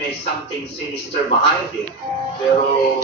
May something sinister behind it. Pero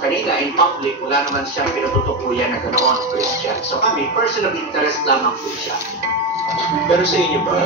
kanina in public, wala naman siyang pinatutukuyan na ganoon, Christian. So kami, personal interest lamang po siya. Pero sa inyo ba,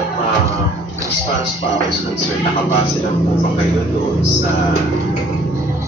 as far as power is concerned, nakabase lang po ba kayo doon sa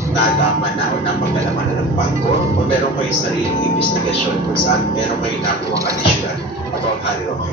nalaman na o napagalaman na ng pagko? O meron kayo sariling investigasyon kung saan meron kayo nakuha additional about Harry Roque?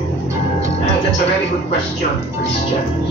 That's a very good question, Christian.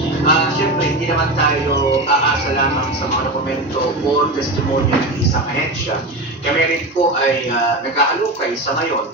Siyempre, hindi naman tayo aasa lamang sa mga dokumento o testimonya ng isang ahensya. Kami rin po ay nag-aalukay sa ngayon.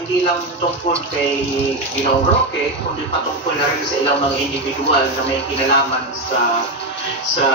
Hindi lang tungkol kay Roque, kundi patungkol na rin sa ilang mga individual na may kinalaman sa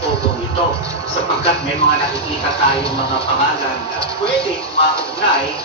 pogong ito. Sapagkat may mga nakikita tayong mga pangalan na pwedeng maugnay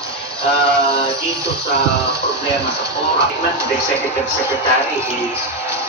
dito sa problema sa PORA. The Executive Secretary is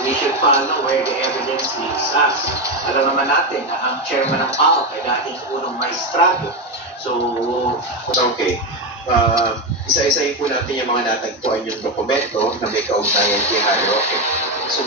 we should follow where the evidence leads us. Alam naman natin na ang chairman ng PAOK ay dating unang maestrado. So, okay. Isa-isahin po natin yung mga natagpuan yung dokumento na may kaugnayan kay Harry Roque. So,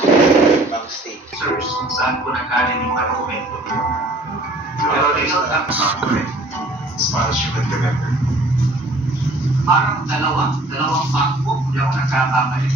ibang state. Sirs, saan po nagkanin yung mga dokumento? Pero result ang as far as you can remember. Parang dalawang bangko, hindi ako nagkakamali.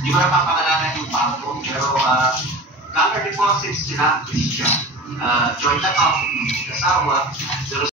Hindi ko napapangalanan yung bangko, pero counter deposits sila, Christian. Joint account, kasawa,